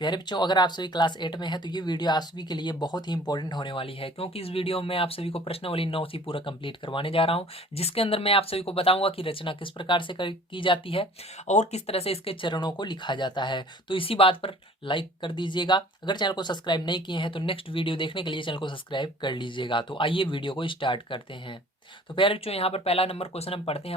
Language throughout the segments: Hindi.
प्यारे बच्चों, अगर आप सभी क्लास 8 में हैं तो ये वीडियो आप सभी के लिए बहुत ही इंपॉर्टेंट होने वाली है, क्योंकि इस वीडियो में आप सभी को प्रश्नावली 9 से पूरा कंप्लीट करवाने जा रहा हूं, जिसके अंदर मैं आप सभी को बताऊंगा कि रचना किस प्रकार से की जाती है और किस तरह से इसके चरणों को लिखा जाता है। तो इसी बात पर लाइक कर दीजिएगा। अगर चैनल को सब्सक्राइब नहीं किए हैं तो नेक्स्ट वीडियो देखने के लिए चैनल को सब्सक्राइब कर लीजिएगा। तो आइए वीडियो को स्टार्ट करते हैं। तो प्यारे बच्चों, यहाँ पर पहला नंबर क्वेश्चन हम पढ़ते हैं,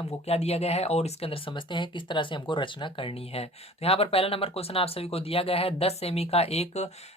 हमको क्या दिया गया है और इसके अंदर समझते हैं किस तरह से हमको रचना करनी है। तो यहाँ पर पहला नंबर क्वेश्चन आप सभी को दिया गया है, 10 सेमी का एक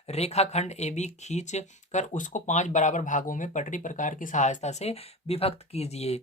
रेखाखंड ए बी खींच कर उसको 5 बराबर भागों में पटरी प्रकार की सहायता से विभक्त कीजिए।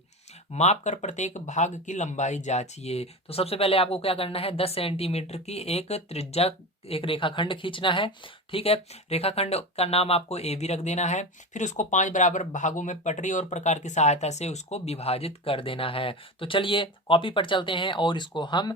माप कर प्रत्येक भाग की लंबाई जांचिए। तो सबसे पहले आपको क्या करना है, 10 सेंटीमीटर की एक त्रिज्या एक रेखाखंड खींचना है। ठीक है, रेखाखंड का नाम आपको ए बी रख देना है। फिर उसको 5 बराबर भागों में पटरी और प्रकार की सहायता से उसको विभाजित कर देना है। तो चलिए कॉपी पर चलते हैं और इसको हम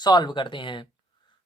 सॉल्व करते हैं।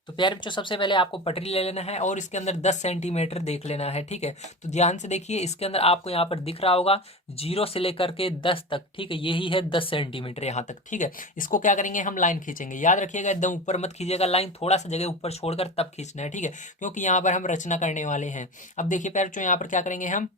तो प्यारे बच्चों, सबसे पहले आपको पटरी ले लेना है और इसके अंदर 10 सेंटीमीटर देख लेना है। ठीक है, तो ध्यान से देखिए, इसके अंदर आपको यहाँ पर दिख रहा होगा 0 से लेकर के 10 तक। ठीक है, यही है 10 सेंटीमीटर यहाँ तक। ठीक है, इसको क्या करेंगे, हम लाइन खींचेंगे। याद रखिएगा, एकदम ऊपर मत खींचिएगा लाइन, थोड़ा सा जगह ऊपर छोड़कर तब खींचना है। ठीक है, क्योंकि यहाँ पर हम रचना करने वाले हैं। अब देखिए प्यारे बच्चों, यहाँ पर क्या करेंगे, हम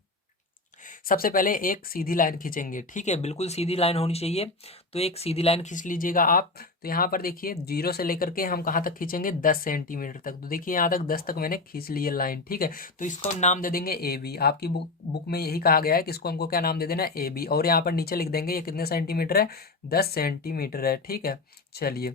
सबसे पहले एक सीधी लाइन खींचेंगे। ठीक है, बिल्कुल सीधी लाइन होनी चाहिए। तो एक सीधी लाइन खींच लीजिएगा आप। तो यहाँ पर देखिए 0 से लेकर के हम कहाँ तक खींचेंगे, 10 सेंटीमीटर तक। तो देखिए यहाँ तक 10 तक मैंने खींच ली है लाइन। ठीक है, तो इसको हम नाम दे देंगे ए बी। आपकी बुक में यही कहा गया है कि इसको हमको क्या नाम दे देना है, ए बी। और यहाँ पर नीचे लिख देंगे ये कितने सेंटीमीटर है, 10 सेंटीमीटर है। ठीक है, चलिए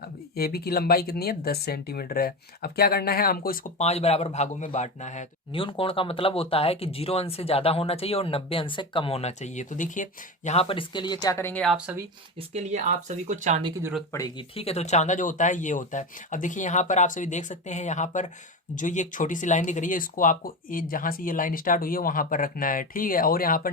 अब ए बी की लंबाई कितनी है, 10 सेंटीमीटर है। अब क्या करना है, हमको इसको 5 बराबर भागों में बांटना है। तो न्यून कोण का मतलब होता है कि 0 अंश से ज़्यादा होना चाहिए और 90 अंश से कम होना चाहिए। तो देखिए यहाँ पर इसके लिए क्या करेंगे आप सभी, इसके लिए आप सभी को चांदे की जरूरत पड़ेगी। ठीक है, तो चांदा जो होता है ये होता है। अब देखिए यहाँ पर आप सभी देख सकते हैं, यहाँ पर जो ये एक छोटी सी लाइन दिख रही है, इसको आपको जहाँ से ये लाइन स्टार्ट हुई है वहां पर रखना है। ठीक है, और यहाँ पर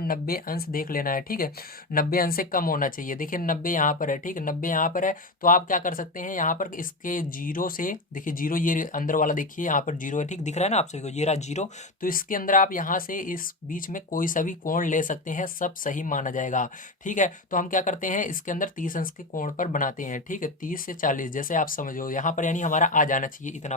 90 अंश देख लेना है। ठीक है, 90 अंश से कम होना चाहिए। देखिए 90 यहाँ पर है। ठीक है, 90 यहाँ पर है। तो आप क्या कर सकते हैं, यहाँ पर इसके 0 से देखिए 0, ये अंदर वाला देखिए यहाँ पर 0 है। ठीक दिख रहा है ना आप सभी को, ये रहा 0। तो इसके अंदर आप यहाँ से इस बीच में कोई सा भी कोण ले सकते हैं, सब सही माना जाएगा। ठीक है, तो हम क्या करते हैं, इसके अंदर 30 अंश के कोण पर बनाते हैं। ठीक है, 30 से 40 जैसे आप समझो, यहाँ पर यानी हमारा आ जाना चाहिए, इतना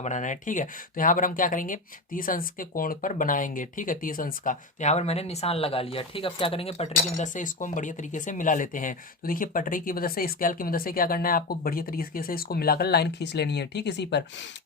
बनाना है। ठीक है, तो यहाँ पर हम क्या करेंगे, 30 अंश के कोण पर बनाएंगे। ठीक है, 30 अंश का। तो यहाँ पर मैंने निशान लगा लिया। ठीक है, अब क्या करेंगे, पटरी की मदद से इसको हम बढ़िया तरीके से मिला लेते हैं। तो देखिए पटरी की मदद से, स्केल की मदद से क्या करना है, आपको बढ़िया तरीके से इसको मिलाकर लाइन खींच लेनी है। ठीक, इसी पर।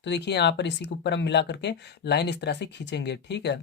तो देखिए यहाँ पर इसी के ऊपर हम मिला करके लाइन इस तरह से खींचेंगे। ठीक है,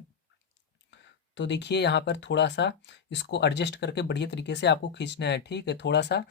तो देखिए यहाँ पर थोड़ा सा इसको एडजस्ट करके बढ़िया तरीके से आपको खींचना है। ठीक है, थोड़ा सा,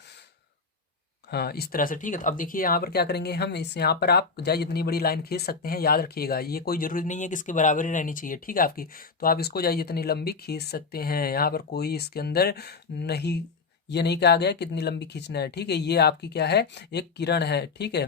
हाँ इस तरह से। ठीक है, तो अब देखिए यहाँ पर क्या करेंगे हम, इस यहाँ पर आप चाहे जितनी बड़ी लाइन खींच सकते हैं। याद रखिएगा, ये कोई जरूरी नहीं है कि इसके बराबर ही रहनी चाहिए। ठीक है आपकी, तो आप इसको चाहे जितनी लंबी खींच सकते हैं। यहाँ पर कोई इसके अंदर नहीं, ये नहीं कहा गया कितनी लंबी खींचना है। ठीक है, ये आपकी क्या है, एक किरण है। ठीक है,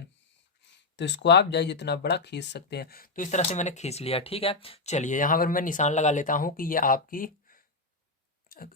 तो इसको आप चाहे जितना बड़ा खींच सकते हैं। तो इस तरह से मैंने खींच लिया। ठीक है, चलिए यहाँ पर मैं निशान लगा लेता हूँ कि ये आपकी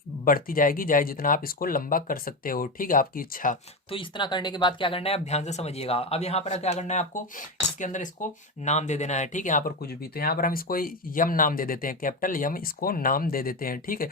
बढ़ती जाएगी, चाहे जितना आप इसको लंबा कर सकते हो। ठीक है, आपकी इच्छा। तो इस तरह करने के बाद क्या करना है, आप ध्यान से समझिएगा। अब यहाँ पर क्या करना है आपको, इसके अंदर इसको नाम दे देना है। ठीक है, यहाँ पर कुछ भी, तो यहाँ पर हम इसको यम नाम दे देते हैं, कैपिटल यम इसको नाम दे देते हैं। ठीक है,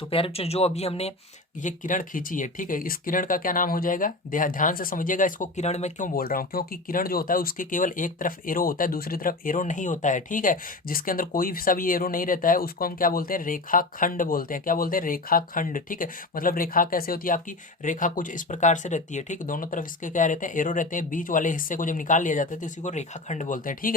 तो प्यारे बच्चों, जो अभी हमने ये किरण खींची है, ठीक है, इस किरण का क्या नाम हो जाएगा, ध्यान से समझिएगा। इसको किरण में क्यों बोल रहा हूँ, क्योंकि किरण जो होता है उसके केवल एक तरफ एरो होता है, दूसरी तरफ एरो नहीं होता है। ठीक है, जिसके अंदर कोई सा भी एरो नहीं रहता है उसको हम क्या बोलते हैं, रेखाखंड बोलते हैं। क्या बोलते हैं, रेखाखंड। ठीक है, मतलब रेखा कैसे होती है आपकी, रेखा कुछ इस प्रकार से रहती है। ठीक, दोनों तरफ इसके क्या रहते हैं, एरो रहते हैं। बीच वाले हिस्से को जब निकाल लिया जाता है तो इसी को रेखाखंड बोलते हैं। ठीक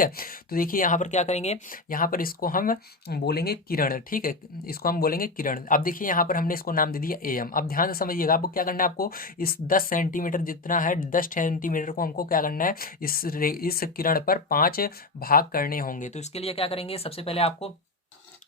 है, तो देखिए यहाँ पर क्या करेंगे, यहाँ पर इसको हम बोलेंगे किरण। ठीक है, इसको हम बोलेंगे किरण। अब देखिए यहाँ पर हमने इसको नाम दे दिया एम। अब ध्यान से समझिएगा, आपको क्या करना है, आपको इस 10 सेंटीमीटर जितना है, 10 सेंटीमीटर को हमको क्या करना है, इस किरण पर 5 भाग करने होंगे। तो इसके लिए क्या करेंगे, सबसे पहले आपको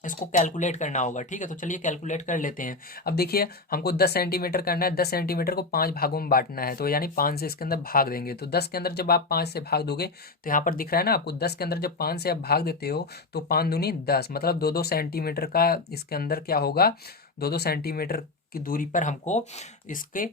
इसको कैलकुलेट करना होगा। ठीक है, तो चलिए कैलकुलेट कर लेते हैं। अब देखिए हमको 10 सेंटीमीटर करना है, 10 सेंटीमीटर को 5 भागों में बांटना है। तो यानी 5 से इसके अंदर भाग देंगे। तो 10 के अंदर जब आप 5 से भाग दोगे तो यहाँ पर दिख रहा है ना आपको, 10 के अंदर जब 5 से आप भाग देते हो तो 5 दूनी 10, मतलब 2-2 सेंटीमीटर का इसके अंदर क्या होगा, 2-2 सेंटीमीटर की दूरी पर हमको इसके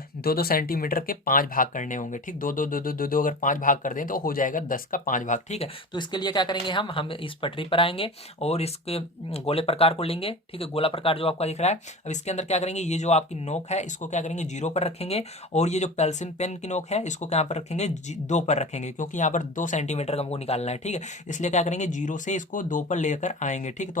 दो दो सेंटीमीटर के 5 भाग करने होंगे, ठीक, दो दो दो दो दो दो अगर 5 भाग कर दें तो हो जाएगा 10 का 5 भाग, ठीक है। तो इसके लिए क्या करेंगे, हम इस पटरी पर आएंगे और इसके गोले प्रकार को लेंगे, ठीक है, गोला प्रकार जो आपका दिख रहा है। अब इसके अंदर क्या करेंगे, ये जो आपकी नोक है इसको क्या करेंगे, 0 पर रखेंगे, और ये जो पेंसिल पेन की नोक है इसको क्या पर रखेंगे, 2 पर रखेंगे, क्योंकि यहाँ पर 2 सेंटीमीटर का हमको निकालना है, ठीक है। इसलिए क्या करेंगे, 0 से इसको 2 पर लेकर आएंगे, ठीक है। तो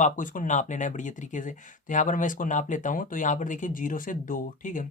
आपको इसको नाप लेना है बढ़िया तरीके से। तो यहाँ पर मैं इसको नाप लेता हूँ, तो यहाँ पर देखिए 0 से 2, ठीक है।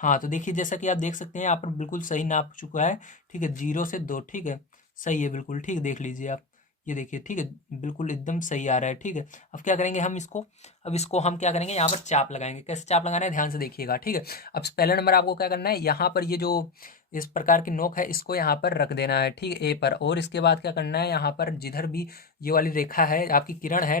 हाँ, तो देखिए जैसा कि आप देख सकते हैं यहाँ पर बिल्कुल सही नाप चुका है, ठीक है, 0 से 2, ठीक है, सही है बिल्कुल, ठीक है, देख लीजिए आप, ये देखिए, ठीक है, बिल्कुल एकदम सही आ रहा है, ठीक है। अब क्या करेंगे हम इसको, अब इसको हम क्या करेंगे, यहाँ पर चाप लगाएंगे। कैसे चाप लगाना है, ध्यान से देखिएगा, ठीक है। अब पहला नंबर आपको क्या करना है, यहाँ पर ये जो इस प्रकार की नोक है इसको यहाँ पर रख देना है, ठीक है, ए पर। और इसके बाद क्या करना है, यहाँ पर जिधर भी ये वाली रेखा है आपकी किरण है,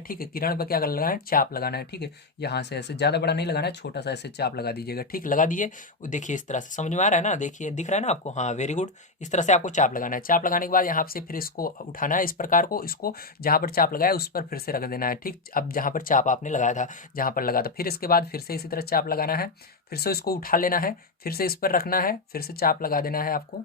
ठीक है, किरण पर क्या लगाना है, चाप लगाना है, ठीक है। यहाँ से ऐसे ज़्यादा बड़ा नहीं लगाना है, छोटा सा ऐसे चाप लगा दीजिएगा, ठीक, लगा दिए। देखिए इस तरह से समझ में आ रहा है ना, देखिए दिख रहा है ना आपको, हाँ वेरी गुड। इस तरह से आपको चाप लगाना है। चाप लगाने के बाद यहाँ से फिर इसको उठाना है, इस प्रकार को, इसको जहाँ पर चाप लगाया उस पर फिर से रख देना है, ठीक। अब जहाँ पर चाप आपने लगाया था, जहाँ पर लगा था, फिर इसके बाद फिर से इसी तरह चाप लगाना है, फिर से इसको उठा लेना है, फिर से इस पर रखना है, फिर से चाप लगा देना है आपको,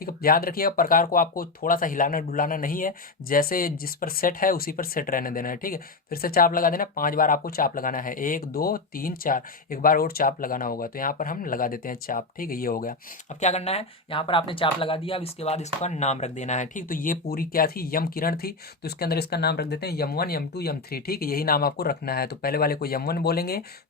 ठीक है। याद रखिएगा प्रकार को आपको थोड़ा सा हिलाना डुलाना नहीं है, जैसे जिस पर सेट है उसी पर सेट रहने देना है, ठीक है। फिर से चाप लगा देना, 5 बार आपको चाप लगाना है, 1 2 3 4, एक बार और चाप लगाना होगा, तो यहाँ पर हम लगा देते हैं चाप, ठीक है, ये हो गया। अब क्या करना है, यहाँ पर आपने चाप लगा दिया, अब इसके बाद इसका नाम रख देना है, ठीक। तो ये पूरी क्या थी, यम किरण थी, तो इसके अंदर इसका नाम रख देते हैं यम 1 यम 2 यम 3, ठीक है, यही नाम आपको रखना है। तो पहले वाले को यम 1 बोलेंगे,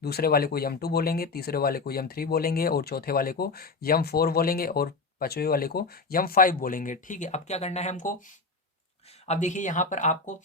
दूसरे वाले को यम 2 बोलेंगे, तीसरे वाले को यम 3 बोलेंगे, और चौथे वाले को यम 4 बोलेंगे, और पांचवें वाले को यम 5 बोलेंगे, ठीक है। अब क्या करना है हमको, अब देखिए यहाँ पर आपको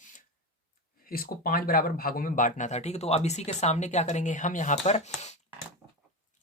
इसको 5 बराबर भागों में बांटना था, ठीक है। तो अब इसी के सामने क्या करेंगे हम यहाँ पर,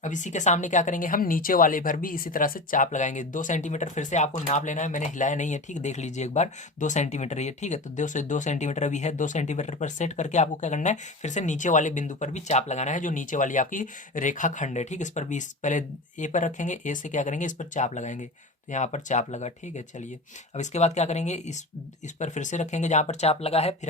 अब इसी के सामने क्या करेंगे हम, नीचे वाले पर भी इसी तरह से चाप लगाएंगे। 2 सेंटीमीटर फिर से आपको नाप लेना है, मैंने हिलाया नहीं है, ठीक, देख लीजिए एक बार, 2 सेंटीमीटर ये, ठीक है। तो 2 सेंटीमीटर अभी है, 2 सेंटीमीटर पर सेट करके आपको क्या करना है, फिर से नीचे वाले बिंदु पर भी चाप लगाना है, जो नीचे वाली आपकी रेखा खंड है, ठीक, इस पर भी पहले ए पर रखेंगे, ए से क्या करेंगे, इस पर चाप लगाएंगे, तो यहाँ पर चाप लगा, ठीक है, चलिए। अब इसके बाद क्या करेंगे, इस पर फिर से रखेंगे जहाँ पर चाप लगा है, फिर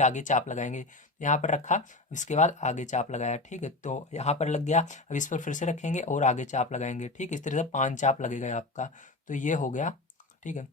आगे चाप लगाएंगे, यहाँ पर रखा, इसके बाद आगे चाप लगाया, ठीक है, तो यहाँ पर लग गया। अब इस पर फिर से रखेंगे और आगे चाप लगाएंगे, ठीक, इस तरह से 5 चाप लगेगा आपका, तो ये हो गया, ठीक है,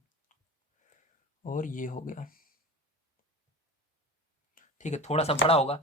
और ये हो गया, ठीक है। थोड़ा सा बड़ा होगा,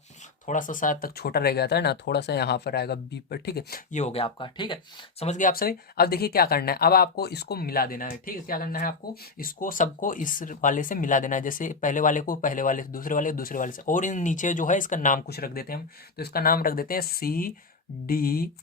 थोड़ा सा शायद तक छोटा रह गया था ना, थोड़ा सा यहाँ पर आएगा बी पर, ठीक है, ये हो गया आपका, ठीक है। समझ गए आप सभी। अब देखिए क्या करना है, अब आपको इसको मिला देना है, ठीक है, क्या करना है आपको, इसको सबको इस वाले से मिला देना है, जैसे पहले वाले को पहले वाले से, दूसरे वाले से, और इन नीचे जो है इसका नाम कुछ रख देते हैं हम, तो इसका नाम रख देते हैं CDE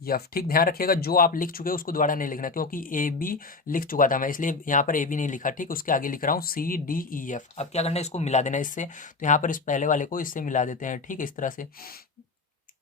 यफ, ठीक, ध्यान रखिएगा जो आप लिख चुके हो उसको दोबारा नहीं लिखना, क्योंकि ए बी लिख चुका था मैं, इसलिए यहाँ पर ए बी नहीं लिखा, ठीक, उसके आगे लिख रहा हूँ CDEF। अब क्या करना है, इसको मिला देना है इससे, तो यहाँ पर इस पहले वाले को इससे मिला देते हैं, ठीक है, इस तरह से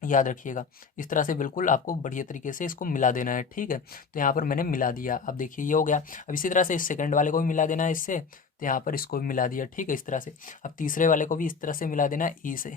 याद रखिएगा, इस तरह से बिल्कुल आपको बढ़िया तरीके से इसको मिला देना है, ठीक है। तो यहाँ पर मैंने मिला दिया, अब देखिए ये हो गया। अब इसी तरह से इस सेकंड वाले को भी मिला देना है इससे, तो यहाँ पर इसको भी मिला दिया, ठीक है, इस तरह से। अब तीसरे वाले को भी इस तरह से मिला देना है ई से,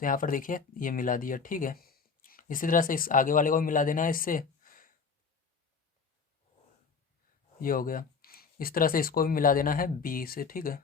तो यहाँ पर देखिए ये मिला दिया, ठीक है। इसी तरह से इस आगे वाले को भी मिला देना है इससे, ये हो गया। इस तरह से इसको भी मिला देना है बी से, ठीक है,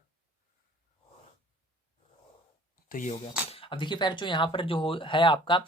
तो ये हो गया। अब देखिए पैर जो यहाँ पर जो है आपका,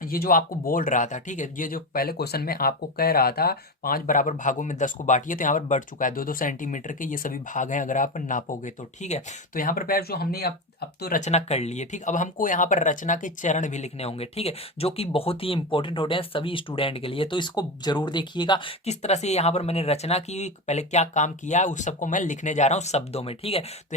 ये जो आपको बोल रहा था, ठीक है, ये जो पहले क्वेश्चन में आपको कह रहा था 5 बराबर भागों में 10 को बांटिए, तो यहाँ पर बढ़ चुका है, 2 2 सेंटीमीटर के ये सभी भाग हैं अगर आप नापोगे तो, ठीक है। तो यहाँ पर पैर जो हमने अब तो रचना कर ली है, ठीक। अब हमको यहाँ पर रचना के चरण भी लिखने होंगे, ठीक है, जो कि बहुत ही इंपॉर्टेंट होते हैं सभी स्टूडेंट के लिए, तो इसको जरूर देखिएगा किस तरह से यहाँ पर मैंने रचना की, पहले क्या काम किया है उस सबको मैं लिखने जा रहा हूँ शब्दों में, ठीक है। तो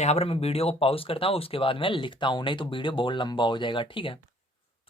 यहाँ पर मैं वीडियो को पॉज करता हूँ, उसके बाद मैं लिखता हूँ, नहीं तो वीडियो बहुत लंबा हो जाएगा, ठीक है।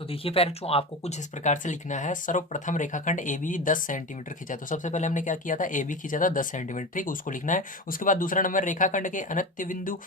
तो देखिए पैरों आपको कुछ इस प्रकार से लिखना है, सर्वप्रथम रेखाखंड ए बी 10 सेंटीमीटर खींचा, तो सबसे पहले हमने क्या किया था, ए बी खींचा था 10 सेंटीमीटर, ठीक, उसको लिखना है। उसके बाद दूसरा नंबर, रेखाखंड के अनत्य बिंदु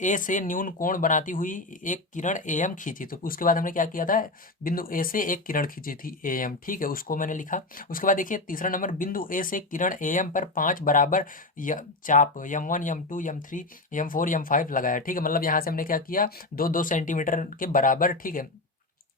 ए से न्यून कोण बनाती हुई एक किरण ए एम खींची, तो उसके बाद हमने क्या किया था, बिंदु ए से एक किरण खींची थी ए एम, ठीक है, उसको मैंने लिखा। उसके बाद देखिए तीसरा नंबर, बिंदु ए से किरण ए एम पर 5 बराबर चाप यम 1 यम 2 यम 3 यम 4 यम 5 लगाया, ठीक है, मतलब यहाँ से हमने क्या किया, 2 2 सेंटीमीटर के बराबर, ठीक है,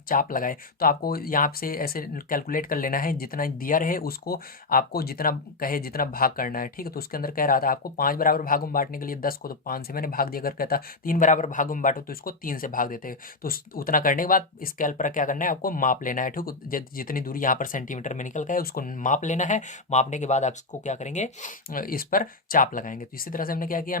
चाप लगाए तो आपको यहाँ से ऐसे कैलकुलेट कर लेना है, जितना दिया रहे उसको आपको जितना कहे जितना भाग करना है। ठीक है, तो उसके अंदर कह रहा था आपको 5 बराबर भागों में बांटने के लिए 10 को तो 5 से मैंने भाग दिया। अगर कहता 3 बराबर भागों में बांटो तो इसको 3 से भाग देते हैं। तो उतना करने के बाद स्केल पर क्या करना है, आपको माप लेना है। ठीक, जितनी दूरी यहाँ पर सेंटीमीटर में निकल गया है उसको माप लेना है। मापने के बाद आप इसको क्या करेंगे, इस पर चाप लगाएंगे। तो इसी तरह से हमने क्या किया,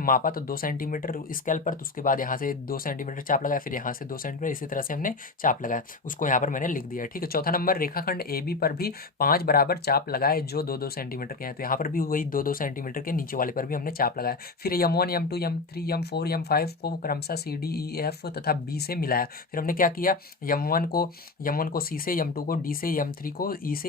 मापा तो 2 सेंटीमीटर स्केल पर, तो उसके बाद यहाँ से 2 सेंटीमीटर चाप लगाया, फिर यहाँ से 2 सेंटीमीटर, इसी तरह से हमने चाप लगाया। उसको यहाँ पर मैंने लिख दिया। ठीक है, चौथा नंबर, रेखाखंड ए बी पर भी 5 बराबर चाप लगाए जो 2-2 सेंटीमीटर के हैं। तो यहाँ पर भी वही 2-2 सेंटीमीटर के नीचे वाले पर भी हमने चाप लगाया। फिर M1 M2 M3 M4 M5 को क्रमशः C D E F तथा B से मिलाया। फिर हमने क्या किया, M1 को C से, M2 को D से, M3 को E से,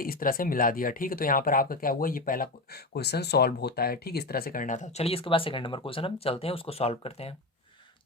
इस तरह से मिला दिया। ठीक है, तो यहाँ पर आपका क्या हुआ, ये पहला क्वेश्चन सॉल्व होता है। ठीक, इस तरह से करना था। चलिए इसके बाद सेकंड नंबर क्वेश्चन हम चलते हैं, उसको सॉल्व करते हैं।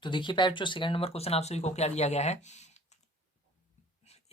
तो देखिए पैर, जो सेकंड नंबर क्वेश्चन आप सभी को क्या दिया गया है,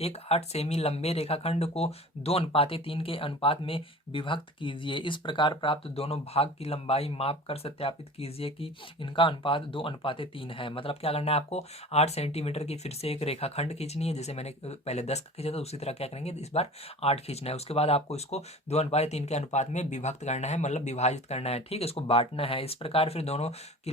एक 8 सेमी लंबे रेखाखंड को 2:3 के अनुपात में विभक्त कीजिए। इस प्रकार प्राप्त दोनों भाग की लंबाई माप कर सत्यापित कीजिए कि इनका अनुपात 2:3 है। मतलब क्या करना है आपको, 8 सेंटीमीटर की फिर से एक रेखाखंड खींचनी है। जैसे मैंने पहले 10 का खींचा था, उसी तरह क्या करेंगे, इस बार 8 खींचना है। उसके बाद आपको इसको 2:3 के अनुपात में विभक्त करना है, मतलब विभाजित करना है। ठीक, इसको बांटना है। इस प्रकार फिर दोनों की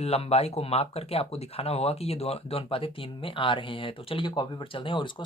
लंबाई को माप करके आपको दिखाना होगा कि ये 2:3 में आ रहे हैं। तो चलिए कॉपी पर चलते हैं और इसको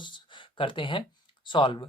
करते हैं सॉल्व।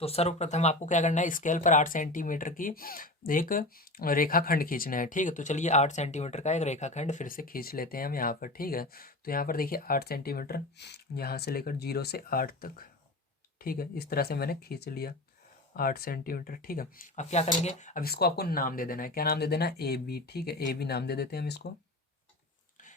तो सर्वप्रथम आपको क्या करना है, स्केल पर 8 सेंटीमीटर की एक रेखाखंड खींचना है। ठीक है, तो चलिए 8 सेंटीमीटर का एक रेखाखंड फिर से खींच लेते हैं हम यहाँ पर। ठीक है, तो यहाँ पर देखिए 8 सेंटीमीटर, यहाँ से लेकर 0 से 8 तक। ठीक है, इस तरह से मैंने खींच लिया 8 सेंटीमीटर। ठीक है, अब क्या करेंगे, अब इसको आपको नाम दे देना है। क्या नाम दे देना है, ए बी। ठीक है, ए बी नाम दे देते हैं हम इसको।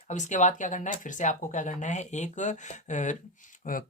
अब इसके बाद क्या करना है, फिर से आपको क्या करना है, एक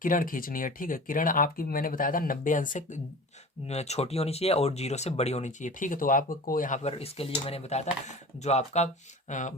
किरण खींचनी है। ठीक है, किरण आपकी मैंने बताया था 90 अंश से छोटी होनी चाहिए और 0 से बड़ी होनी चाहिए। ठीक है, तो आपको यहाँ पर इसके लिए मैंने बताया था, जो आपका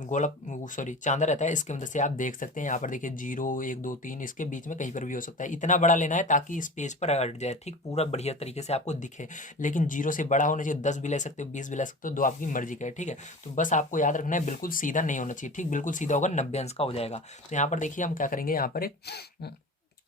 गोला सॉरी चांदा रहता है, इसके अंदर से आप देख सकते हैं। यहाँ पर देखिए 0 1 2 3, इसके बीच में कहीं पर भी हो सकता है। इतना बड़ा लेना है ताकि इस पेज पर अट जाए। ठीक, पूरा बढ़िया तरीके से आपको दिखे, लेकिन 0 से बड़ा होना चाहिए। 10 भी ले सकते हो, 20 भी ले सकते हो, दो आपकी मर्जी का है। ठीक है, तो बस आपको याद रखना है, बिल्कुल सीधा नहीं होना चाहिए। ठीक, बिल्कुल सीधा होगा 90 अंश का हो जाएगा। तो यहाँ पर देखिए हम क्या करेंगे, यहाँ पर एक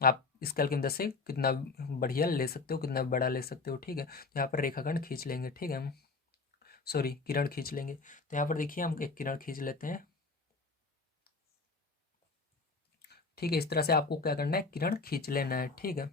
आप स्केल की मदद से कितना बढ़िया ले सकते हो, कितना बड़ा ले सकते हो। ठीक है, तो यहाँ पर रेखाखंड खींच लेंगे। ठीक है, हम सॉरी किरण खींच लेंगे। तो यहाँ पर देखिए हम एक किरण खींच लेते हैं। ठीक है, इस तरह से आपको क्या करना है, किरण खींच लेना है। ठीक है,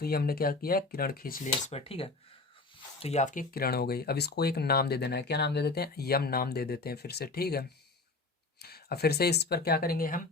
तो ये हमने क्या किया, किरण खींच लिया इस पर। ठीक है, तो ये आपकी किरण हो गई। अब इसको एक नाम दे देना है। क्या नाम दे देते हैं, यम नाम दे देते हैं फिर से। ठीक है, अब फिर से इस पर क्या करेंगे हम,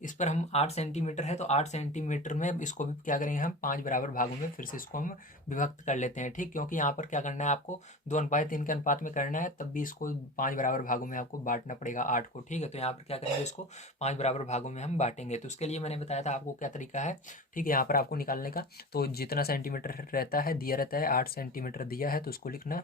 इस पर हम 8 सेंटीमीटर है, तो 8 सेंटीमीटर में इसको भी क्या करेंगे हम, 5 बराबर भागों में फिर से इसको हम विभक्त कर लेते हैं। ठीक, क्योंकि यहाँ पर क्या करना है आपको, 2:3 के अनुपात में करना है, तब भी इसको 5 बराबर भागों में आपको बांटना पड़ेगा 8 को। ठीक है, तो यहाँ पर क्या करेंगे, इसको 5 बराबर भागों में हम बांटेंगे। तो उसके लिए मैंने बताया था आपको क्या तरीका है। ठीक है, यहाँ पर आपको निकालने का, तो जितना सेंटीमीटर रहता है, दिया रहता है 8 सेंटीमीटर दिया है, तो उसको लिखना।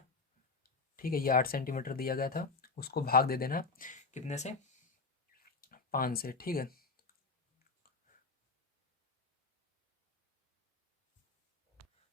ठीक है, ये 8 सेंटीमीटर दिया गया था, उसको भाग दे देना कितने से, 5 से। ठीक है,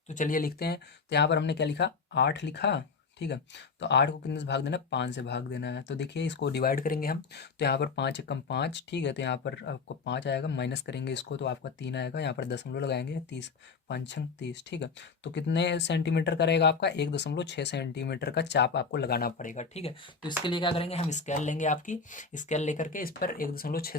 तो चलिए लिखते हैं। तो यहाँ पर हमने क्या लिखा, 8 लिखा। ठीक है, तो 8 को कितने से भाग देना है, 5 से भाग देना है। तो देखिए इसको डिवाइड करेंगे हम, तो यहाँ पर 5 एकम 5। ठीक है, तो यहाँ पर आपको 5 आएगा, माइनस करेंगे इसको तो आपका 3 आएगा। यहाँ पर दशमलव लगाएंगे, 30 5 30। ठीक है, तो कितने सेंटीमीटर का रहेगा आपका, 1.6 सेंटीमीटर का चाप आपको लगाना पड़ेगा। ठीक है, तो इसके लिए क्या करेंगे, हम स्केल लेंगे, आपकी स्केल लेकर के इस पर 1.6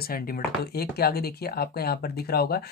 सेंटीमीटर, तो एक के आगे देखिए आपका यहाँ पर दिख रहा होगा,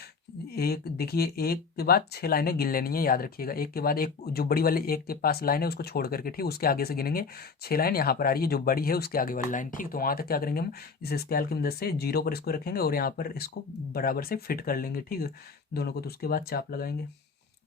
एक देखिए, एक के बाद 6 लाइनें गिन लेनी है, याद रखिएगा। एक के बाद एक, जो बड़ी वाली एक के पास लाइन है उसको छोड़ करके, ठीक, उसके आगे से गिनेंगे। 6 लाइन यहाँ पर आ रही है, जो बड़ी है उसके आगे वाली लाइन। ठीक, तो वहाँ तक क्या करेंगे हम, इस स्केल की मदद से 0 पर इसको रखेंगे और यहाँ पर इसको बराबर से फिट कर लेंगे। ठीक है, दोनों को, तो उसके बाद चाप लगाएंगे।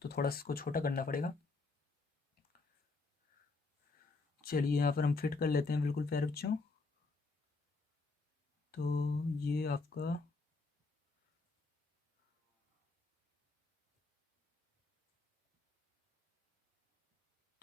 तो थोड़ा सा इसको छोटा करना पड़ेगा। चलिए यहाँ पर हम फिट कर लेते हैं, बिल्कुल प्यारे बच्चों। तो ये आपका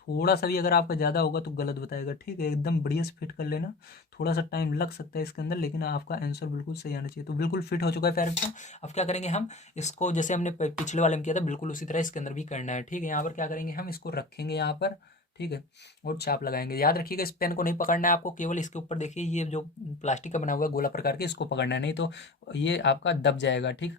थोड़ा सा भी अगर आपका ज़्यादा होगा तो गलत बताएगा। ठीक है, एकदम बढ़िया से फिट कर लेना। थोड़ा सा टाइम लग सकता है इसके अंदर, लेकिन आपका आंसर बिल्कुल सही आना चाहिए। तो बिल्कुल फिट हो चुका है पैर बच्चों। अब क्या करेंगे हम, इसको जैसे हमने पिछले वाले में किया था, बिल्कुल उसी तरह इसके अंदर भी करना है। ठीक है, यहाँ पर क्या करेंगे हम, इसको रखेंगे यहाँ पर। ठीक है, और चाप लगाएंगे। याद रखिएगा इस पेन को नहीं पकड़ना है आपको, केवल इसके ऊपर देखिए ये जो प्लास्टिक का बना हुआ है गोला प्रकार के, इसको पकड़ना है, नहीं तो ये आपका दब जाएगा, ठीक,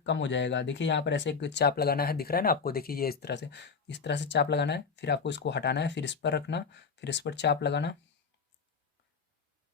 कम हो जाएगा। देखिए यहाँ पर ऐसे एक चाप लगाना है, दिख रहा है ना आपको, देखिए ये इस तरह से चाप लगाना है, फिर आपको इसको हटाना है, फिर इस पर रखना, फिर इस पर चाप लगाना,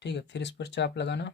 ठीक है, फिर इस पर चाप लगाना,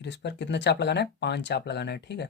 फिर इस पर कितना चाप लगाना है, 5 चाप लगाना है, ठीक है,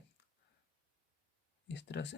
इस तरह से।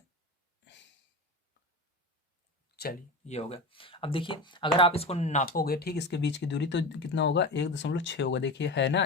चलिए ये हो गया। अब देखिए अगर आप इसको नापोगे, ठीक, इसके बीच की दूरी तो कितना होगा, 1.6 होगा। देखिए है ना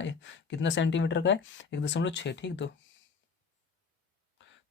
कितना सेंटीमीटर का है, 1.6, ठीक। तो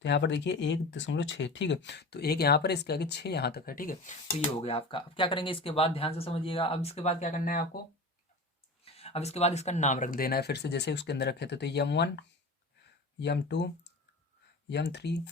यहाँ पर देखिए 1.6, ठीक है। तो एक यहाँ पर, इसके आगे 6 यहाँ तक है, ठीक है। तो ये हो गया आपका। अब क्या करेंगे इसके बाद, ध्यान से समझिएगा। अब इसके बाद क्या करना है आपको, अब इसके बाद इसका नाम रख देना है फिर से, जैसे उसके अंदर रखे थे। तो यम 1, यम 2, यम 3।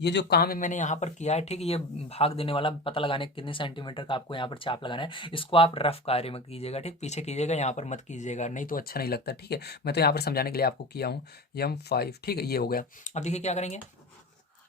ये जो काम है मैंने यहाँ पर किया है, ठीक है, ये भाग देने वाला पता लगाने कितने सेंटीमीटर का आपको यहाँ पर चाप लगाना है, इसको आप रफ कार्य में कीजिएगा, ठीक, पीछे कीजिएगा, यहाँ पर मत कीजिएगा, नहीं तो अच्छा नहीं लगता, ठीक है। मैं तो यहाँ पर समझाने के लिए आपको किया हूँ। यम 5, ठीक है, ये हो गया। अब देखिए क्या करेंगे,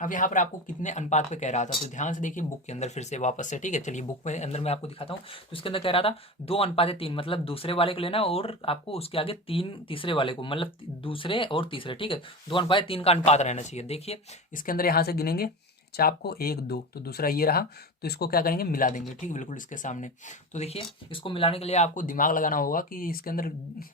अब यहाँ पर आपको कितने अनुपात पे कह रहा था, तो ध्यान से देखिए बुक के अंदर फिर से वापस से, ठीक है। चलिए बुक में अंदर मैं आपको दिखाता हूँ। तो इसके अंदर कह रहा था 2:3, मतलब दूसरे वाले को लेना और आपको उसके आगे 3 तीसरे वाले को, मतलब दूसरे और तीसरे, ठीक है। 2:3 का अनुपात रहना चाहिए। देखिए इसके अंदर यहाँ से गिनेंगे चाप को, 1 2, तो दूसरा ये रहा, तो इसको क्या करेंगे, मिला देंगे, ठीक, बिल्कुल इसके सामने। तो देखिए इसको मिलाने के लिए आपको दिमाग लगाना होगा कि इसके अंदर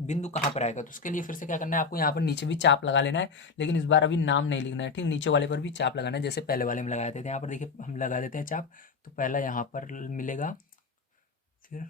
बिंदु कहाँ पर आएगा। तो उसके लिए फिर से क्या करना है आपको, यहाँ पर नीचे भी चाप लगा लेना है, लेकिन इस बार अभी नाम नहीं लिखना है, ठीक, नीचे वाले पर भी चाप लगाना है, जैसे पहले वाले में लगाए थे। यहाँ पर देखिए हम लगा देते हैं चाप। तो पहला यहाँ पर मिलेगा, फिर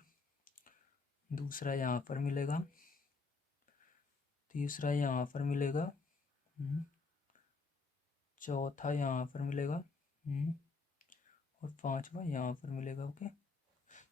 दूसरा यहाँ पर मिलेगा, तीसरा यहाँ पर मिलेगा, चौथा यहाँ पर मिलेगा, और 5वां यहाँ पर मिलेगा। ओके,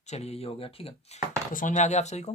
चलिए ये हो गया, ठीक है। तो समझ में आ गया आप सभी को,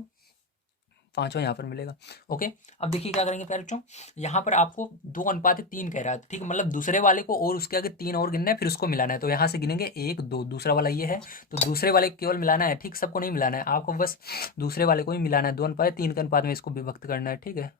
5वां यहाँ पर मिलेगा। ओके, अब देखिए क्या करेंगे प्यारे बच्चों, यहाँ पर आपको 2:3 कह रहा है, ठीक, मतलब दूसरे वाले को और उसके आगे 3 और गिनना है, फिर उसको मिलाना है। तो यहाँ से गिनेंगे 1 2, दूसरा वाला ये है, तो दूसरे वाले को केवल मिलाना है, ठीक, सबको नहीं मिलाना है आपको, बस दूसरे वाले को ही मिलाना है। 2:3 के अनुपात में इसको विभक्त करना है, ठीक है।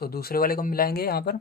तो दूसरे वाले को मिलाएंगे यहाँ पर,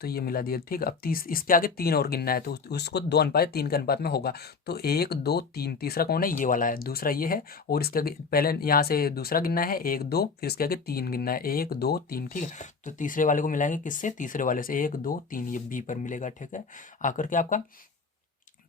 तो ये मिला दिया, ठीक। अब इसके आगे 3 और गिनना है, तो उसको 2:3 के अनुपात में होगा। तो 1 2 3, तीसरा कौन है, ये वाला है, दूसरा ये है, और इसके आगे पहले यहाँ से दूसरा गिनना है 1 2, फिर इसके आगे 3 गिनना है, 1 2 3, ठीक है। तो तीसरे वाले को मिलाएंगे किससे, तीसरे वाले से, 1 2 3, ये बी पर मिलेगा, ठीक है, आकर के आपका।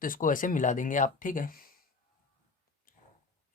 तो इसको ऐसे मिला देंगे आप, ठीक है,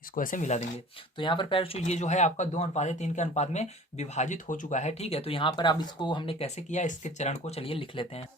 इसको ऐसे मिला देंगे। तो यहाँ पर प्यारे ये जो है आपका 2:3 के अनुपात में विभाजित हो चुका है, ठीक है। तो यहाँ पर अब इसको हमने कैसे किया, इसके चरण को चलिए लिख लेते हैं।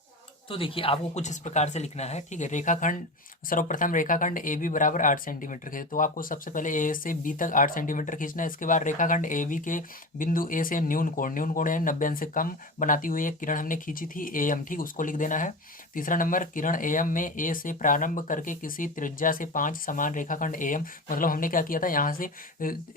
तो देखिए आपको कुछ इस प्रकार से लिखना है, ठीक है। रेखाखंड, सर्वप्रथम रेखाखंड ए बी बराबर 8 सेंटीमीटर के, तो आपको सबसे पहले ए से बी तक 8 सेंटीमीटर खींचना है। इसके बाद रेखाखंड ए बी के बिंदु ए से न्यून कोण है 90 अंश से कम बनाती हुई एक किरण हमने खींची थी ए एम, ठीक, उसको लिख देना है। तीसरा नंबर, किरण ए एम में ए से प्रारंभ करके किसी त्रिज्या से 5 समान रेखाखंड ए एम, मतलब हमने क्या किया था, यहाँ से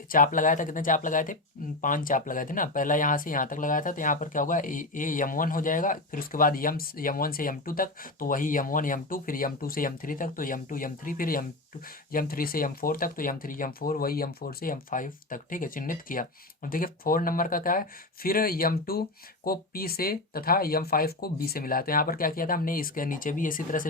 चाप लगाया था, कितने चाप लगाए थे, 5 चाप लगाए थे ना, पहला यहाँ से यहाँ तक लगाया था। तो यहाँ पर क्या होगा, ए यम 1 हो जाएगा, फिर उसके बाद यम 1 से यम 2 तक, तो वही यम 1 यम 2, फिर यम 2 से यम 3 तक, तो यम 2 यम 3, फिर यम 3 से यम 4 तक, तो यम 3 यम 4, वही यम 4 से यम 5 तक, ठीक है, चिन्हित किया। अब देखिए 4 नंबर का क्या है, फिर यम 2 को पी से तथा यम 5 को बी से मिला। तो यहाँ पर क्या किया था हमने, इसके नीचे भी इसी तरह से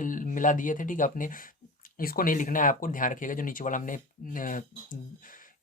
मिला दिए थे, ठीक है। अपने इसको नहीं लिखना है आपको, ध्यान रखिएगा, जो नीचे वाला हमने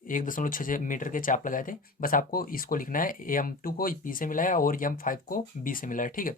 1.66 मीटर के चाप लगाए थे, बस आपको इसको लिखना है, यम 2 को पी से मिलाया और यम 5 को बी से मिलाया, ठीक है।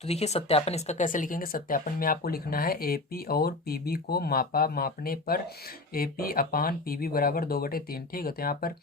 तो देखिए सत्यापन इसका कैसे लिखेंगे, सत्यापन में आपको लिखना है एपी और पीबी को मापने पर एपी अपान पीबी बराबर 2/3, ठीक है। तो यहाँ पर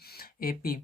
एपी,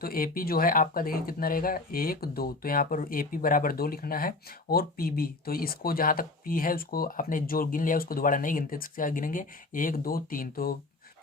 तो एपी जो है आपका देखिए कितना रहेगा, 1 2, तो यहाँ पर एपी बराबर 2 लिखना है। और पीबी, तो इसको जहाँ तक पी है उसको आपने जो गिन लिया उसको दोबारा नहीं गिनते, क्या गिनेंगे, 1 2 3, तो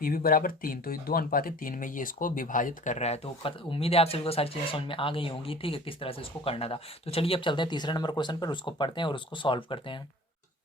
पीबी बराबर 3, तो 2:3 में ये इसको विभाजित कर रहा है। तो उम्मीद है आप सभी को सारी चीज़ें समझ में आ गई होंगी, ठीक है, किस तरह से इसको करना था। तो चलिए अब चलते हैं तीसरे नंबर क्वेश्चन पर, उसको पढ़ते हैं और उसको सॉल्व करते हैं।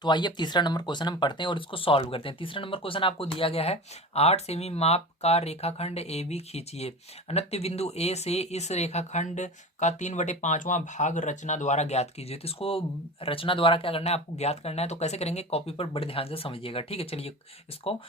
तो आइए अब तीसरा नंबर क्वेश्चन हम पढ़ते हैं और इसको सॉल्व करते हैं। तीसरा नंबर क्वेश्चन आपको दिया गया है, 8 सेमी माप का रेखाखंड ए बी खींचिए। अनंत बिंदु ए से इस रेखाखंड का 3/5वां भाग रचना द्वारा ज्ञात कीजिए। तो इसको रचना द्वारा क्या करना है, आपको ज्ञात करना है। तो कैसे करेंगे, कॉपी पर बड़े ध्यान से समझिएगा, ठीक है। चलिए इसको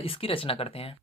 इसकी रचना करते हैं।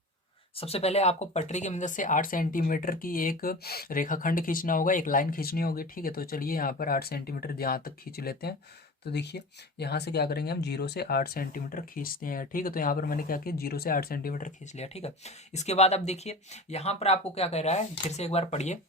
सबसे पहले आपको पटरी की मदद से 8 सेंटीमीटर की एक रेखाखंड खींचना होगा, एक लाइन खींचनी होगी, ठीक है। तो चलिए यहाँ पर 8 सेंटीमीटर यहाँ तक खींच लेते हैं। तो देखिए यहाँ से क्या करेंगे हम 0 से 8 सेंटीमीटर खींचते हैं, ठीक है। तो यहाँ पर मैंने क्या किया 0 से 8 सेंटीमीटर खींच लिया, ठीक है। इसके बाद अब देखिए यहाँ पर आपको क्या कह रहा है, फिर से एक बार पढ़िए।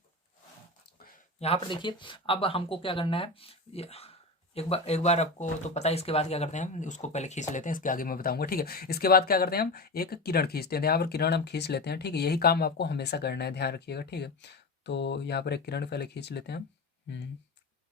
यहाँ पर देखिए अब हमको क्या करना है, एक बार आपको तो पता है। इसके बाद क्या करते हैं हम उसको पहले खींच लेते हैं, इसके आगे मैं बताऊंगा, ठीक है। इसके बाद क्या करते हैं हम एक किरण खींचते हैं, यहाँ पर किरण हम खींच लेते हैं, ठीक है। यही काम आपको हमेशा करना है, ध्यान रखिएगा, ठीक है। तो यहाँ पर एक किरण पहले खींच लेते हैं हम।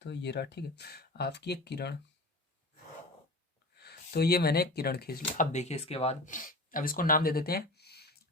तो ये रहा, ठीक है, आपकी एक किरण। तो ये मैंने एक किरण खींच ली। अब देखिए इसके बाद अब इसको नाम दे देते हैं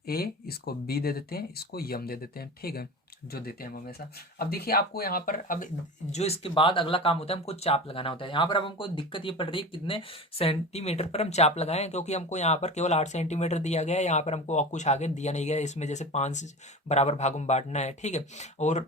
ए, इसको बी दे देते हैं, इसको यम दे देते हैं, ठीक है, जो देते हैं हम हमेशा। अब देखिए आपको यहाँ पर अब जो इसके बाद अगला काम होता है हमको चाप लगाना होता है। यहाँ पर अब हमको दिक्कत ये पड़ रही है कितने सेंटीमीटर पर हम चाप लगाएं, क्योंकि हमको यहाँ पर केवल 8 सेंटीमीटर दिया गया है, यहाँ पर हमको और कुछ आगे दिया नहीं गया है। इसमें जैसे 5 बराबर भागों में बांटना है, ठीक है। और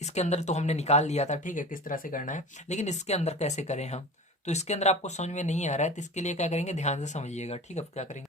इसके अंदर तो हमने निकाल लिया था, ठीक है, किस तरह से करना है, लेकिन इसके अंदर कैसे करें हम, तो इसके अंदर आपको समझ में नहीं आ रहा है, तो इसके लिए क्या करेंगे ध्यान से समझिएगा, ठीक है। अब क्या करेंगे,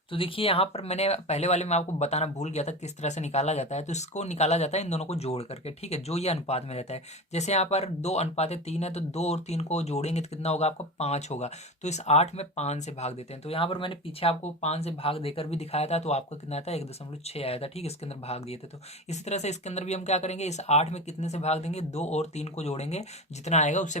तो देखिए यहाँ पर मैंने पहले वाले में आपको बताना भूल गया था किस तरह से निकाला जाता है। तो इसको निकाला जाता है इन दोनों को जोड़ करके, ठीक है, जो ये अनुपात में रहता है। जैसे यहाँ पर 2:3 है, तो 2 और 3 को जोड़ेंगे तो कितना होगा आपका 5 होगा। तो इस 8 में 5 से भाग देते हैं। तो यहाँ पर मैंने पीछे आपको 5 से भाग देकर भी दिखाया था, तो आपको कितना आया था 1.6 आया था, ठीक है, इसके अंदर भाग दिए थे। तो इसी तरह से इसके अंदर भी हम क्या करेंगे, इस 8 में कितने से भाग देंगे, 2 और 3 को जोड़ेंगे, जितना आएगा उससे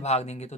भाग देंगे। तो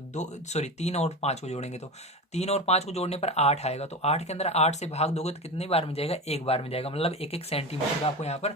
3 और 5 को जोड़ेंगे, तो 3 और 5 को जोड़ने पर 8 आएगा। तो 8 के अंदर 8 से भाग दोगे तो कितनी बार में जाएगा, एक बार में जाएगा, मतलब 1-1 सेंटीमीटर का आपको यहाँ पर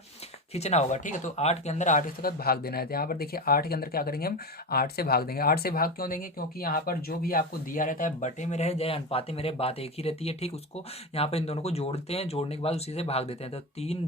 खींचना होगा, ठीक है। तो 8 के अंदर 8 तक भाग देना है। तो यहाँ पर देखिए 8 के अंदर क्या करेंगे हम 8 से भाग देंगे। 8 से भाग क्यों देंगे, क्योंकि यहाँ पर जो भी आपको दिया रहता है बटे में रहे चाहे अनुपाते में रहे, बात एक ही रहती है, ठीक। उसको यहाँ पर इन दोनों को जोड़ते हैं, जोड़ने के बाद उसी से भाग देते हैं। तो 3,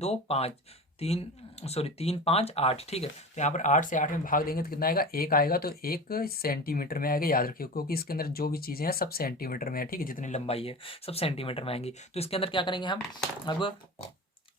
5, ठीक है। तो यहाँ पर 8 से 8 में भाग देंगे तो कितना आएगा, 1 आएगा। तो 1 सेंटीमीटर में आएगा, याद रखिए, क्योंकि इसके अंदर जो भी चीज़ें हैं सब सेंटीमीटर में है, ठीक है, जितनी लंबाई है सब सेंटीमीटर में आएंगी। तो इसके अंदर क्या करेंगे हम अब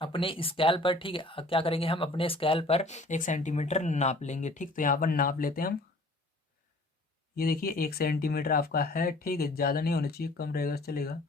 अपने स्केल पर, ठीक है, क्या करेंगे हम अपने स्केल पर 1 सेंटीमीटर नाप लेंगे, ठीक। तो यहाँ पर नाप लेते हैं हम, ये देखिए 1 सेंटीमीटर आपका है, ठीक है, ज़्यादा नहीं होना चाहिए, कम रहेगा चलेगा,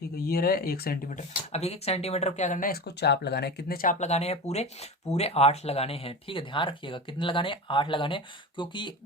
ठीक है। ये रहे 1 सेंटीमीटर। अब 1 सेंटीमीटर क्या करना है, इसको चाप लगाना है। कितने चाप लगाने हैं, पूरे पूरे 8 लगाने हैं, ठीक है, ध्यान रखिएगा कितने लगाने हैं, 8 लगाने हैं। क्योंकि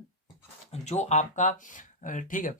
जो आपका ठीक है,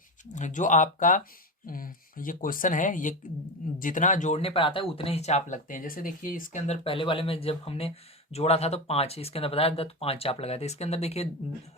जो आपका ये क्वेश्चन है, ये जितना जोड़ने पर आता है उतने ही चाप लगते हैं। जैसे देखिए इसके अंदर पहले वाले में जब हमने जोड़ा था तो 5, इसके अंदर बताया था तो 5 चाप लगाए थे। इसके अंदर देखिए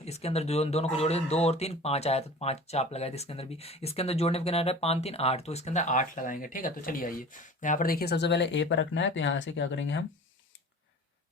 इसके अंदर जो दोनों को जोड़े 2 और 3 5 आया था, 5 चाप लगाए थे इसके अंदर भी। इसके अंदर जोड़ने पर कितना आ रहा है 5 3 8, तो इसके अंदर 8 लगाएंगे, ठीक है। तो चलिए आइए यहाँ पर देखिए सबसे पहले ए पर रखना है। तो यहाँ से क्या करेंगे हम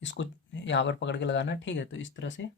इसको यहाँ पर पकड़ के लगाना है, ठीक है। तो इस तरह से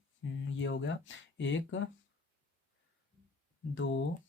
ये हो गया 1 2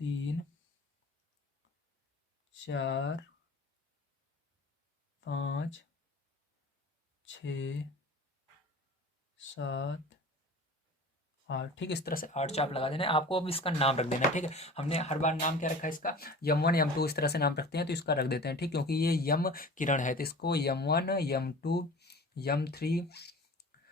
3 4 5 6 7 8, ठीक है। इस तरह से 8 चाप लगा देना है आपको। अब इसका नाम रख देना है, ठीक है। हमने हर बार नाम क्या रखा है इसका, यम 1 यम 2 इस तरह से नाम रखते हैं, तो इसका रख देते हैं, ठीक, क्योंकि ये यम किरण है। तो इसको यम 1 यम 2 यम 3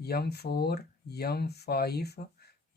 यम 4 यम 5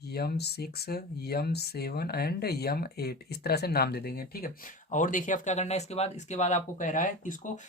यम 6 यम 7 एंड यम 8 इस तरह से नाम दे देंगे, ठीक है। और देखिए अब क्या करना है इसके बाद आपको कह रहा है कि इसको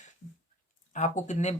आपको कितने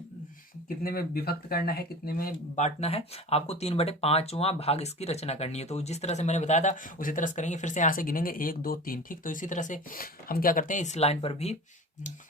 कितने में विभक्त करना है, कितने में बांटना है। आपको 3/5वां भाग इसकी रचना करनी है। तो जिस तरह से मैंने बताया था उसी तरह से करेंगे। फिर से यहाँ से गिनेंगे 1 2 3, ठीक। तो इसी तरह से हम क्या करते हैं इस लाइन पर भी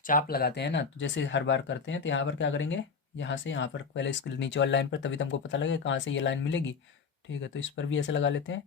चाप लगाते हैं ना, तो जैसे हर बार करते हैं। तो यहाँ पर क्या करेंगे, यहाँ से यहाँ पर पहले इसके नीचे वाली लाइन पर, तभी तो हमको पता लगेगा कहाँ से ये लाइन मिलेगी, ठीक है। तो इस पर भी ऐसे लगा लेते हैं।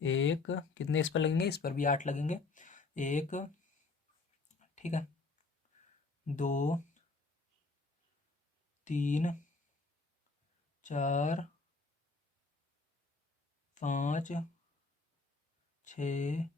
एक कितने इस पर लगेंगे, इस पर भी 8 लगेंगे। 1, ठीक है, 2 3 4 5 6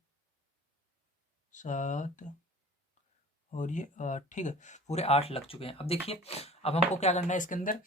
7 और ये 8, ठीक है, पूरे 8 लग चुके हैं। अब देखिए अब हमको क्या करना है इसके अंदर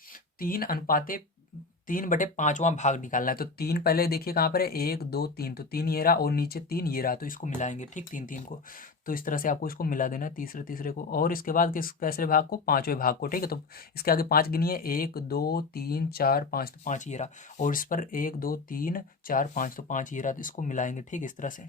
3/5वां भाग निकालना है। तो 3 पहले देखिए कहाँ पर है, 1 2 3, तो 3 ये रहा और नीचे 3 ये रहा, तो इसको मिलाएंगे, ठीक, 3 3 को। तो इस तरह से आपको इसको मिला देना है तीसरे तीसरे को, और इसके बाद किस कैसे भाग को, 5वें भाग को, ठीक है। तो इसके आगे 5 गिनिए, 1 2 3 4 5, तो 5 ये रहा, और इस पर 1 2 3 4 5, तो 5 ये रहा, तो इसको मिलाएंगे, ठीक है, इस तरह से।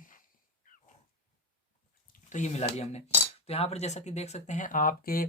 तो ये मिला दिया हमने। तो यहाँ पर जैसा कि देख सकते हैं आपके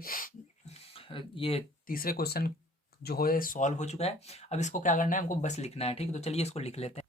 ये तीसरे क्वेश्चन जो है सॉल्व हो चुका है। अब इसको क्या करना है हमको बस लिखना है, ठीक है। तो चलिए इसको लिख लेते हैं।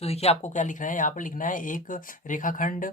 तो देखिए आपको क्या लिखना है, यहाँ पर लिखना है एक रेखाखंड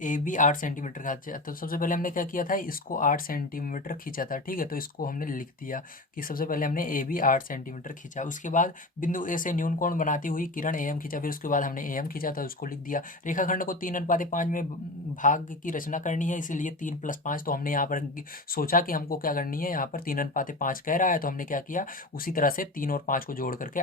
ए बी 8 सेंटीमीटर का। तो सबसे पहले हमने क्या किया था, इसको 8 सेंटीमीटर खींचा था, ठीक है। तो इसको हमने लिख दिया कि सबसे पहले हमने ए बी 8 सेंटीमीटर खींचा। उसके बाद बिंदु ए से न्यून कोण बनाती हुई किरण ए एम खींचा। फिर उसके बाद हमने ए एम खींचा था, उसको लिख दिया। रेखाखंड को 3:5 में भाग की रचना करनी है, इसीलिए 3+5। तो हमने यहाँ पर सोचा कि हमको क्या करनी है, यहाँ पर 3:5 कह रहा है, तो हमने क्या किया, उसी तरह से 3 और 5 को जोड़ करके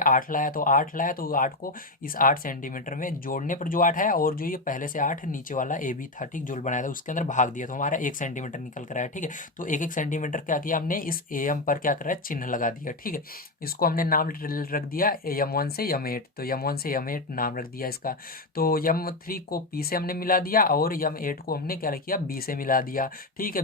8 लाया। तो 8 लाया, तो 8 को इस 8 सेंटीमीटर में जोड़ने पर जो 8 है, और जो ये पहले से 8 नीचे वाला ए बी था, ठीक, जो बनाया था उसके अंदर भाग दिया, तो हमारा 1 सेंटीमीटर निकल कर आया, ठीक है। तो 1-1 सेंटीमीटर क्या किया हमने, इस ए एम पर क्या करा है, चिन्ह लगा दिया, ठीक है। इसको हमने नाम रख दिया यम 1 से यम 8। तो यम 1 से यम 8 नाम रख दिया इसका। तो यम 3 को पी से हमने मिला दिया, और यम 8 को हमने क्या किया, बी से मिला दिया, ठीक है।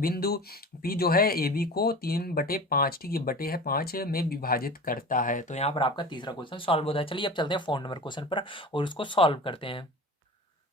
बिंदु पी जो है ए बी को 3/5, ठीक है, बटे है 5 में विभाजित करता है। तो यहाँ पर आपका तीसरा क्वेश्चन सॉल्व होता है। चलिए अब चलते हैं 4 नंबर क्वेश्चन पर और उसको सॉल्व करते हैं।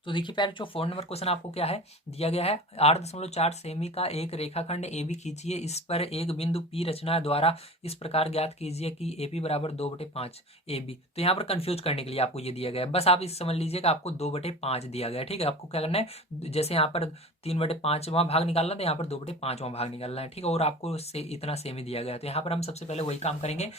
तो देखिए पहले जो 4 नंबर क्वेश्चन आपको क्या है दिया गया है, 8.4 सेमी का एक रेखाखंड ए बी खींचिए, इस पर एक बिंदु पी रचना द्वारा इस प्रकार ज्ञात कीजिए कि ए पी बराबर 2/5 ए बी। तो यहाँ पर कंफ्यूज करने के लिए आपको ये दिया गया है, बस आप इस समझ लीजिए कि आपको 2/5 दिया गया है, ठीक है। आपको क्या करना है, जैसे यहाँ पर 3/5वां भाग निकालना, तो यहाँ पर 2/5वां भाग निकालना है, ठीक है। और आपको से इतना सेमी दिया गया है, तो यहाँ पर हम सबसे पहले वही काम करेंगे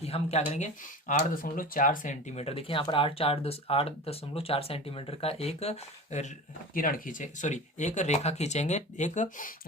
कि हम क्या करेंगे, 8.4 सेंटीमीटर, देखिए यहाँ पर 8.4 सेंटीमीटर का एक किरण खींचे, सॉरी एक रेखा खींचेंगे, एक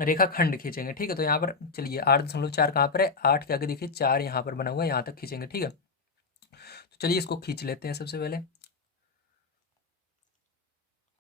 रेखाखंड खींचेंगे, ठीक है। तो यहाँ पर चलिए 8.4 कहाँ पर है, 8 के आगे देखिए 4 यहाँ पर बना हुआ है, यहाँ तक खींचेंगे, ठीक है। तो चलिए इसको खींच लेते हैं सबसे पहले।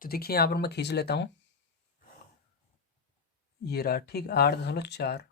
तो देखिए यहाँ पर मैं खींच लेता हूँ, ये रहा, ठीक, 8.4।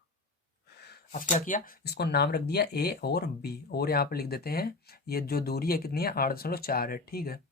अब क्या किया, इसको नाम रख दिया ए और बी, और यहाँ पर लिख देते हैं ये जो दूरी है कितनी है, 8.4 है, ठीक है,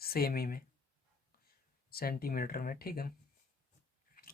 सेमी में, सेंटीमीटर में, ठीक है।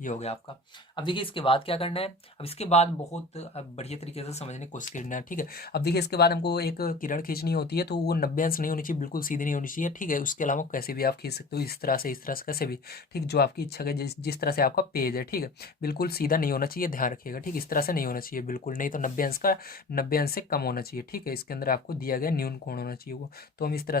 ये हो गया आपका। अब देखिए इसके बाद क्या करना है, अब इसके बाद बहुत बढ़िया तरीके से समझने की कोशिश करना है, ठीक है। अब देखिए इसके बाद हमको एक किरण खींचनी होती है, तो वो 90 अंश नहीं होनी चाहिए, बिल्कुल सीधी नहीं होनी चाहिए, ठीक है। उसके अलावा कैसे भी आप खींच सकते हो, इस तरह से, इस तरह से, कैसे भी, ठीक, जो आपकी इच्छा है, जिस तरह से आपका पेज है, ठीक है। बिल्कुल सीधा नहीं होना चाहिए, ध्यान रखिएगा, ठीक, इस तरह से नहीं होना चाहिए बिल्कुल, नहीं तो 90 अंश का 90 अंश से कम होना चाहिए, ठीक है। इसके अंदर आपको दिया गया न्यून कोण होना चाहिए वो। तो हम इस तरह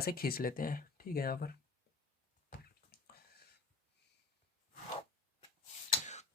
से खींच लेते हैं, ठीक है। यहाँ पर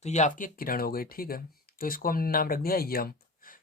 तो ये आपकी एक किरण हो गई, ठीक है। तो इसको हमने नाम रख दिया यम।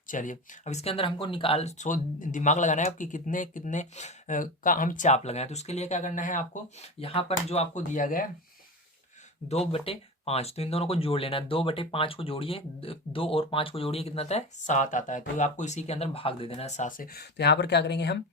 चलिए अब इसके अंदर हमको दिमाग लगाना है कि कितने कितने का हम चाप लगाएं। तो उसके लिए क्या करना है आपको, यहाँ पर जो आपको दिया गया है 2/5, तो इन दोनों को जोड़ लेना है, 2/5 को जोड़िए, 2 और 5 को जोड़िए, कितना आता है, 7 आता है। तो आपको इसी के अंदर भाग दे देना है 7 से। तो यहाँ पर क्या करेंगे हम,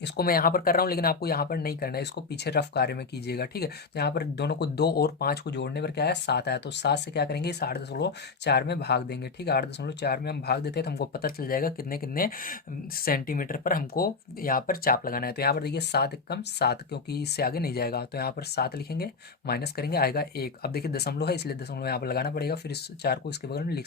इसको मैं यहाँ पर कर रहा हूँ, लेकिन आपको यहाँ पर नहीं करना है, इसको पीछे रफ कार्य में कीजिएगा, ठीक है। तो यहाँ पर दोनों को 2 और 5 को जोड़ने पर क्या है, 7 आया। तो 7 से क्या करेंगे, इस 8.4 में भाग देंगे, ठीक है। 8.4 में हम भाग देते हैं, तो हमको पता चल जाएगा कितने कितने सेंटीमीटर पर हमको यहाँ पर चाप लगाना है। तो यहाँ पर देखिए 7 एकम 7, क्योंकि इससे आगे नहीं जाएगा, तो यहाँ पर 7 लिखेंगे, माइनस करेंगे, आएगा 1। अब देखिए दशमलव है, इसलिए दशमलव यहाँ पर लगाना पड़ेगा, फिर इस 4 को इसके बगल में लिख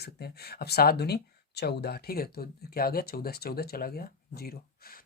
सकते हैं। अब 7×2 = 14, ठीक है। तो क्या आ गया, 14 से 14 चला गया 0।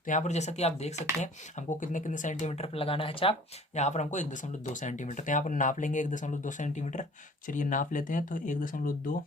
तो यहाँ पर जैसा कि आप देख सकते हैं, हमको कितने कितने सेंटीमीटर पर लगाना है चाप, यहाँ पर हमको 1.2 सेंटीमीटर। तो यहाँ पर नाप लेंगे 1.2 सेंटीमीटर। चलिए नाप लेते हैं, तो 1.2,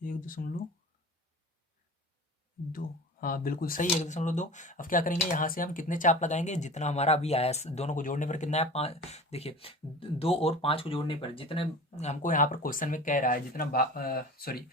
1.2, हाँ बिल्कुल सही, 1.2। अब क्या करेंगे, यहाँ से हम कितने चाप लगाएंगे, जितना हमारा अभी आया, दोनों को जोड़ने पर कितना है, 5। देखिए 2 और 5 को जोड़ने पर जितने हमको यहाँ पर क्वेश्चन में कह रहा है, जितना सॉरी,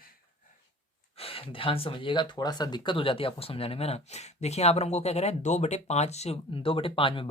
ध्यान से समझिएगा, थोड़ा सा दिक्कत हो जाती है आपको समझाने में ना। देखिए यहाँ पर हमको क्या करें, 2/5, 2/5 में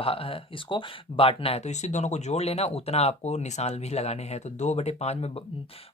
इसको बांटना है, तो इसी दोनों को जोड़ लेना, उतना आपको निशान भी लगाने हैं। तो 2/5 में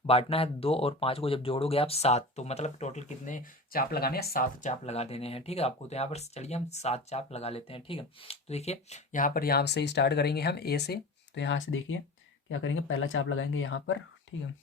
बांटना है, 2 और 5 को जब जोड़ोगे आप 7, तो मतलब टोटल कितने चाप लगाने हैं, 7 चाप लगा देने हैं, ठीक है आपको। तो यहाँ पर चलिए हम 7 चाप लगा लेते हैं, ठीक है। तो देखिए यहाँ से स्टार्ट करेंगे हम ए से। तो यहाँ से देखिए क्या करेंगे, पहला चाप लगाएंगे यहाँ पर, ठीक है,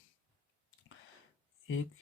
एक,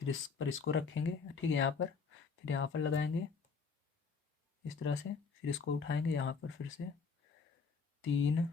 फिर इस पर इसको रखेंगे, ठीक है, यहाँ पर, फिर यहाँ पर लगाएंगे इस तरह से, फिर इसको उठाएंगे यहाँ पर, फिर से 3,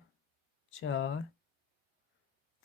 4,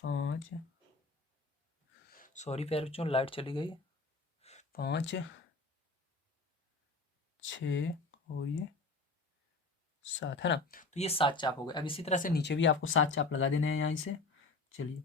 5, सॉरी प्यारे बच्चों लाइट चली गई, 5, 6 और ये 7, है ना। तो ये 7 चाप हो गए। अब इसी तरह से नीचे भी आपको 7 चाप लगा देने हैं यहाँ से। चलिए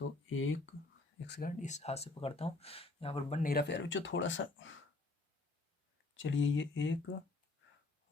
तो एक सेकंड, इस हाथ से पकड़ता हूँ, यहाँ पर बन नहीं रहा प्यारे बच्चों, थोड़ा सा। चलिए ये 1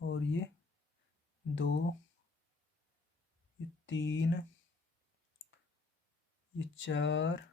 और ये 2, ये 3, ये 4,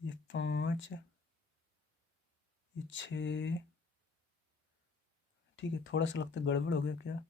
ये 5, ये 6। ठीक है, थोड़ा सा लगता है गड़बड़ हो गया क्या।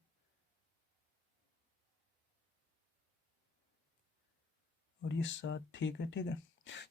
और ये 7। ठीक है ठीक है,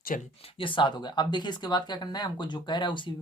चलिए ये 7 हो गया। अब देखिए इसके बाद क्या करना है, हमको जो कह रहा है उसी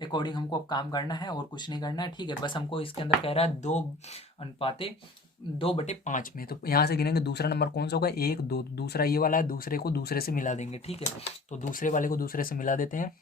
अकॉर्डिंग हमको अब काम करना है और कुछ नहीं करना है। ठीक है, बस हमको इसके अंदर कह रहा है 2/5 में। तो यहाँ से गिनेंगे दूसरा नंबर कौन सा होगा, 1 2, दूसरा ये वाला है, दूसरे को दूसरे से मिला देंगे। ठीक है, तो दूसरे वाले को दूसरे से मिला देते हैं।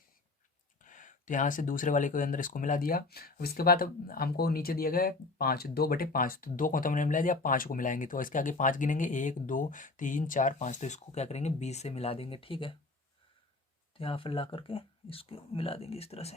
तो यहाँ से दूसरे वाले के अंदर इसको मिला दिया। अब इसके बाद हमको नीचे दिया गया है 5, 2/5। तो 2 को तो हमने मिला दिया, 5 को मिलाएंगे तो इसके आगे 5 गिनेंगे, 1 2 3 4 5। तो इसको क्या करेंगे, 20 से मिला देंगे। ठीक है, तो यहाँ पर ला करके इसको मिला देंगे इस तरह से।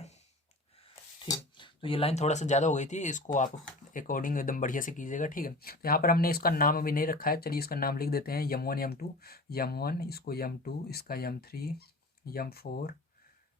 ठीक है, तो ये लाइन थोड़ा सा ज़्यादा हो गई थी, इसको आप अकॉर्डिंग एकदम बढ़िया से कीजिएगा। ठीक है, तो यहाँ पर हमने इसका नाम अभी नहीं रखा है, चलिए इसका नाम लिख देते हैं यम1 यम2। यम1 इसको यम2, इसका यम3, यम4,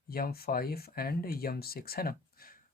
यम5 एंड यम6 है ना।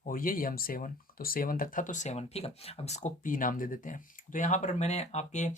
और ये यम7, तो 7 तक था तो 7। ठीक है, अब इसको पी नाम दे देते हैं। तो यहाँ पर मैंने आपके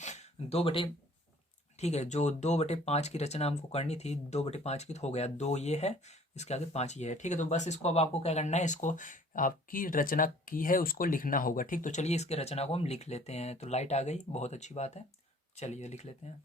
2 बटे, ठीक है, जो 2/5 की रचना हमको करनी थी, 2/5 की तो हो गया, 2 ये है, इसके आगे 5 ये है। ठीक है, तो बस इसको अब आपको क्या करना है, इसको आपकी रचना की है उसको लिखना होगा। ठीक, तो चलिए इसके रचना को हम लिख लेते हैं। तो लाइट आ गई, बहुत अच्छी बात है, चलिए लिख लेते हैं।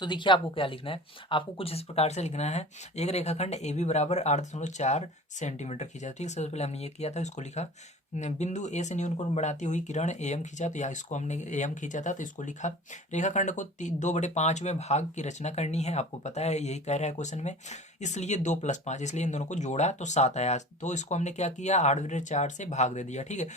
तो देखिए आपको क्या लिखना है, आपको कुछ इस प्रकार से लिखना है। एक रेखाखंड ए बी बराबर 8.4 सेंटीमीटर खींचा। ठीक है, सबसे पहले हमने ये किया था, इसको लिखा। बिंदु ए से न्यून कोण बढ़ाती हुई किरण ए एम खींचा, तो यहाँ इसको हमने ए एम खींचा था तो इसको लिखा। रेखाखंड को 2/5 में भाग की रचना करनी है, आपको पता है यही कह रहा है क्वेश्चन में। इसलिए 2 + 5, इसलिए इन दोनों को जोड़ा तो 7 आया। तो इसको हमने क्या किया, 8/4 से भाग दे दिया। ठीक है,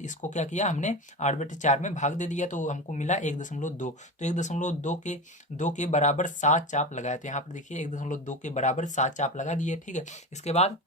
इसको क्या किया हमने, 8/4 में भाग दे दिया तो हमको मिला 1.2। तो 1.2 के बराबर 7 चाप लगाए। तो यहाँ पर देखिए 1.2 के बराबर 7 चाप लगा दिए। ठीक है, इसके बाद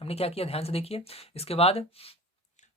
हमने क्या किया, ध्यान से देखिए। इसके बाद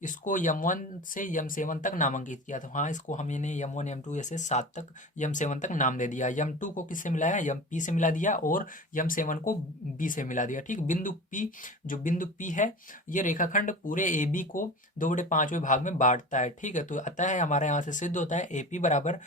इसको यम1 से यम7 तक नामांकित किया। तो हाँ, इसको हमने यम1 यम2 ऐसे 7 तक, यम7 तक नाम दे दिया। यम2 को किससे मिलाया, यम पी से मिला दिया, और यम7 को बी से मिला दिया। ठीक, बिंदु पी, जो बिंदु पी है, ये रेखाखंड पूरे ए बी को 2/5वें भाग में बांटता है। ठीक है, तो अतः है हमारे यहाँ से सिद्ध होता है ए पी बराबर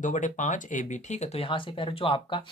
2/5 ए बी। ठीक है, तो यहाँ से फिर जो आपका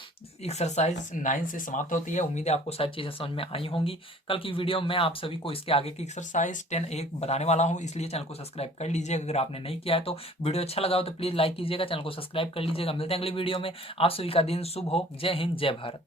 एक्सरसाइज 9 से समाप्त होती है। उम्मीद है आपको सारी चीज़ें समझ में आई होंगी। कल की वीडियो में आप सभी को इसके आगे की एक्सरसाइज 10 एक बताने वाला हूँ, इसलिए चैनल को सब्सक्राइब कर लीजिएगा अगर आपने नहीं किया है। तो वीडियो अच्छा लगा हो तो प्लीज़ लाइक कीजिएगा, चैनल को सब्सक्राइब कर लीजिएगा। मिलते हैं अगली वीडियो में, आप सभी का दिन शुभ हो। जय हिंद, जय भारत।